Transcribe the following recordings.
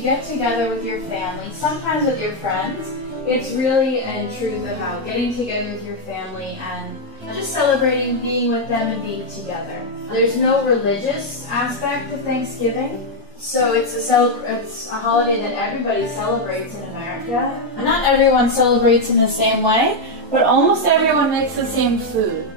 you get together with your family, sometimes with your friends. It's really, in truth, about getting together with your family and just celebrating being with them and being together. There's no religious aspect of Thanksgiving, so it's a holiday that everybody celebrates in America. Not everyone celebrates in the same way, but almost everyone makes the same food,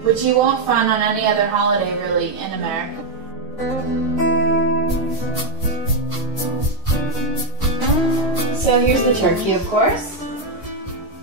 which you won't find on any other holiday really in America. So here's the turkey, of course.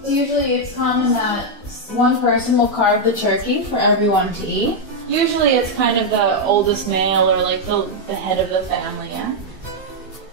Usually it's common that one person will carve the turkey for everyone to eat. Usually it's kind of the oldest male or like the head of the family, yeah?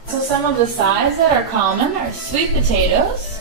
So some of the sides that are common are sweet potatoes,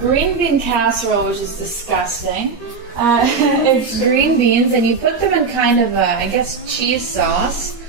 green bean casserole, which is disgusting. It's green beans and you put them in kind of a, I guess, cheese sauce.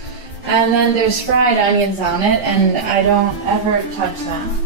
And then there's fried onions on it, and I don't ever touch them.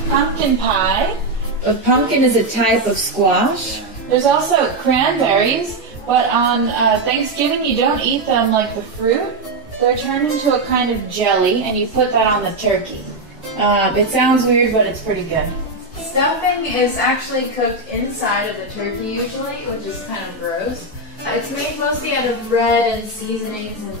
Pumpkin pie. A pumpkin is a type of squash. There's also cranberries, but on Thanksgiving you don't eat them like the fruit. They're turned into a kind of jelly, and you put that on the turkey. It sounds weird, but it's pretty good. Stuffing is actually cooked inside of the turkey usually, which is kind of gross. It's made mostly out of bread and seasonings and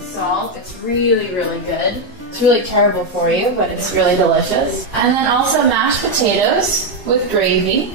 salt. It's really, really good. It's really terrible for you, but it's really delicious. And then also mashed potatoes with gravy.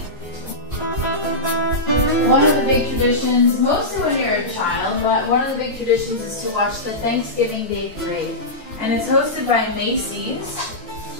One of the big traditions, mostly when you're a child, but one of the big traditions is to watch the Thanksgiving Day Parade. And it's hosted by Macy's.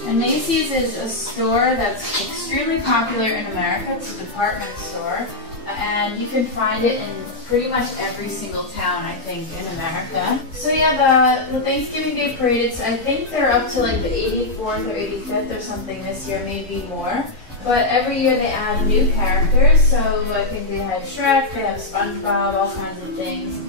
And Macy's is a store that's extremely popular in America. It's a department store. And you can find it in pretty much every single town, I think, in America. So yeah, the Thanksgiving Day Parade, I think they're up to like the 84th or 85th or something this year, maybe more. But every year they add new characters, so I think they had Shrek, they have SpongeBob, all kinds of things.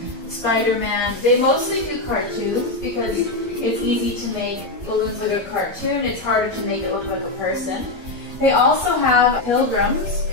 Spider-Man. They mostly do cartoons because it's easy to make balloons like a cartoon. It's harder to make it look like a person. They also have pilgrims.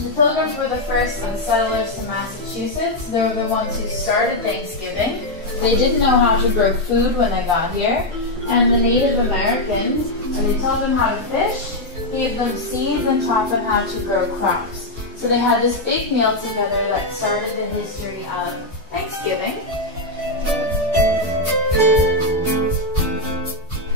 The Pilgrims were the first settlers to Massachusetts. They were the ones who started Thanksgiving. They didn't know how to grow food when they got here. And the Native Americans, they taught them how to fish, gave them seeds, and taught them how to grow crops. So they had this big meal together that started the history of Thanksgiving.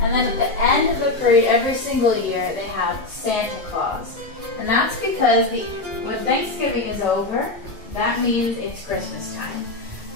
And then at the end of the parade, every single year, they have Santa Claus. And that's because when Thanksgiving is over, that means it's Christmas time.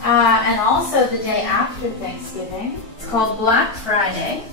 And also the day after Thanksgiving, it's called Black Friday.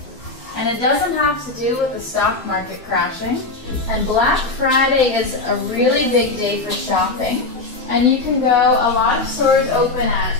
And it doesn't have to do with the stock market crashing. And Black Friday is a really big day for shopping. And you can go, a lot of stores open at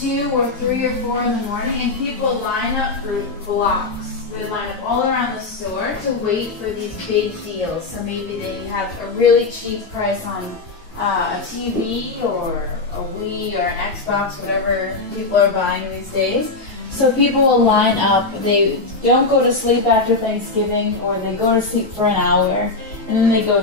2 or 3 or 4 in the morning, and people line up for blocks. They line up all around the store to wait for these big deals. So maybe they have a really cheap price on a TV or a Wii or an Xbox, whatever people are buying these days. So people will line up. They don't go to sleep after Thanksgiving, or they go to sleep for an hour, and then they go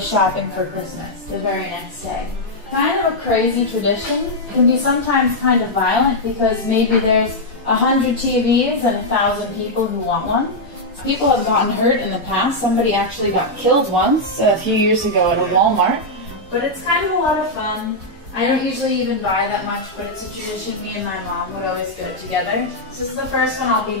shopping for Christmas the very next day. Kind of a crazy tradition. It can be sometimes kind of violent because maybe there's 100 TVs and 1,000 people who want one. People have gotten hurt in the past. Somebody actually got killed once a few years ago at a Walmart. But it's kind of a lot of fun. I don't usually even buy that much, but it's a tradition me and my mom would always go together. This is the first one I'll be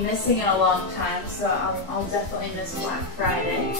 missing in a long time, so I'll definitely miss Black Friday.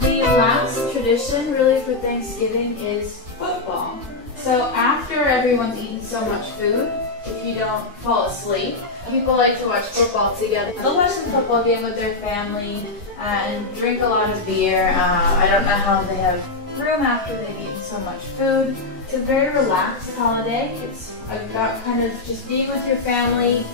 The last tradition really for Thanksgiving is football. So after everyone's eaten so much food, if you don't fall asleep, people like to watch football together. They'll watch the football game with their family and drink a lot of beer. I don't know how they have room after they've eaten so much food. It's a very relaxed holiday. It's about kind of just being with your family,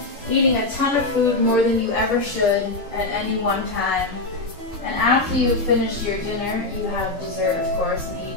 eating a ton of food, more than you ever should at any one time. And after you finish your dinner, you have dessert, of course, and eat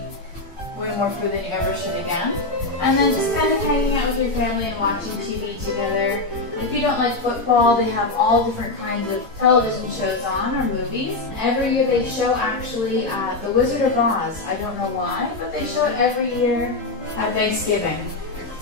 way more food than you ever should again. And then just kind of hanging out with your family and watching TV together. And if you don't like football, they have all different kinds of television shows on, or movies. Every year they show actually The Wizard of Oz. I don't know why, but they show it every year at Thanksgiving.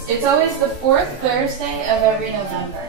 It's always the fourth Thursday of every November.